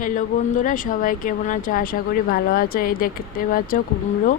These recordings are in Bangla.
হ্যালো বন্ধুরা, সবাই কেমন আছো? আশা করি ভালো আছো। এই দেখতে পাচ্ছ কুমড়ো,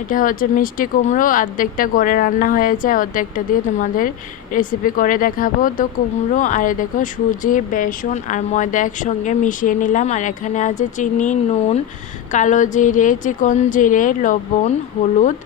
এটা হচ্ছে মিষ্টি কুমড়ো। অর্ধেকটা ঘরে রান্না হয়েছে, অর্ধেকটা দিয়ে তোমাদের রেসিপি করে দেখাবো। তো কুমড়ো আর দেখো সুজি, বেসন আর ময়দা একসঙ্গে মিশিয়ে নিলাম। আর এখানে আছে চিনি, নুন, কালো জিরে, চিকন জিরে, লবণ, হলুদ,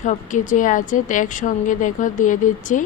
সব কিছুই আছে। তো একসঙ্গে দেখো দিয়ে দিচ্ছি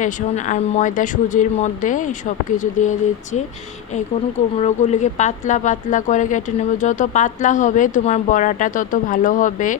বেসন আর ময়দা সুজির মধ্যে সব কিছু দিয়ে দিচ্ছি। এখন কুমড়োগুলিকে পাতলা পাতলা করে কেটে নেব। যত পাতলা হবে তোমার বড়াটা তত ভালো হবে।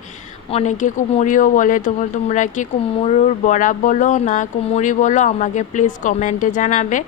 অনেকে কুমুরিও বলে, তোমরা কি কুমড়োর বড়া বলো না কুমুরি বলো, আমাকে প্লিজ কমেন্টে জানাবে।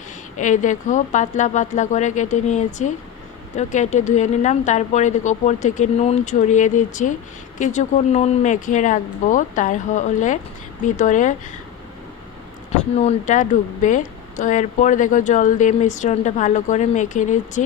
এই দেখো পাতলা পাতলা করে কেটে নিয়েছি। তো কেটে ধুয়ে নিলাম। তারপরে দেখো ওপর থেকে নুন ছড়িয়ে দিচ্ছি। কিছুক্ষণ নুন মেখে রাখবো, তাহলে ভিতরে নুনটা ঢুকবে। তো এরপর দেখো জল দিয়ে মিশ্রণটা ভালো করে মেখে নিচ্ছি।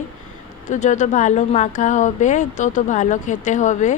তো যত ভালো মাখা হবে তত ভালো খেতে হবে।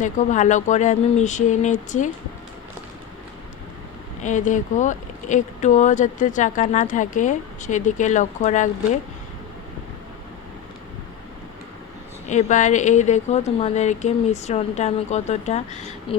দেখো ভালো করে আমি মিশিয়ে নিচ্ছি। এই দেখো একটুও যাতে চাকা না থাকে সেদিকে লক্ষ্য রাখবে। এবার এই দেখো তোমাদেরকে মিশ্রণটা আমি কতটা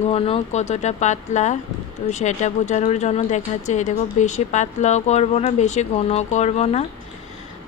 ঘন কতটা পাতলা, তো সেটা বোঝানোর জন্য দেখাচ্ছে। এই দেখো বেশি পাতলাও করব না, বেশি ঘনও করব না।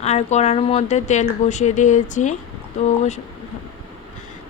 আর কড়ার মধ্যে তেল বসিয়ে দিয়েছি। তো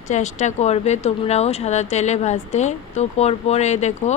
চেষ্টা করবে তোমরাও সাদা তেলে ভাজতে। তো পরপর এই দেখো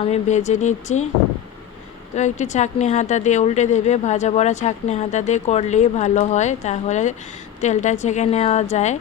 আমি ভেজে নিচ্ছি। তো একটি ছাঁকনি হাতা দিয়ে উল্টে দেবে। ভাজা বড়া ছাঁকনি হাতা দিয়ে করলেই ভালো হয়, তাহলে তেলটা ছেঁকে নেওয়া যায়।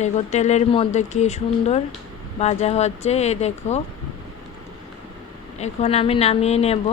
দেখো তেলের মধ্যে কি সুন্দর ভাজা হচ্ছে। এই দেখো এখন আমি নামিয়ে নেব।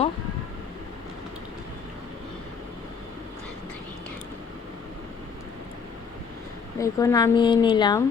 দেখো নামিয়ে নিলাম।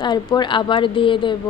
তারপর আবার দিয়ে দেব।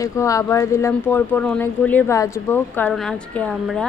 দেখো আবার দিলাম। পরপর অনেকগুলি ভাজবো, কারণ আজকে আমরা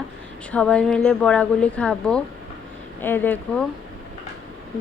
সবাই মিলে বড়াগুলি খাবো। এই দেখো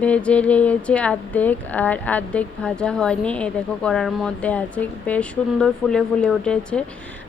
ভেজে নিয়েছি অর্ধেক, আর অর্ধেক ভাজা হয়নি। এই দেখো কড়ার মধ্যে আছে, বেশ সুন্দর ফুলে ফুলে উঠেছে।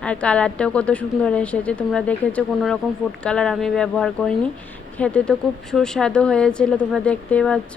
আর কালারটাও কত সুন্দর এসেছে। তোমরা দেখেছো কোনো রকম ফুড কালার আমি ব্যবহার করিনি। খেতে তো খুব সুস্বাদু হয়েছিল, তোমরা দেখতেই পাচ্ছ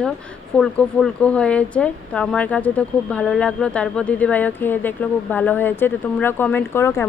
ফুলকো ফুলকো হয়েছে। তো আমার কাছে তো খুব ভালো লাগলো। তারপর দিদিভাইও খেয়ে দেখলো খুব ভালো হয়েছে। তো তোমরা কমেন্ট করো কেমন।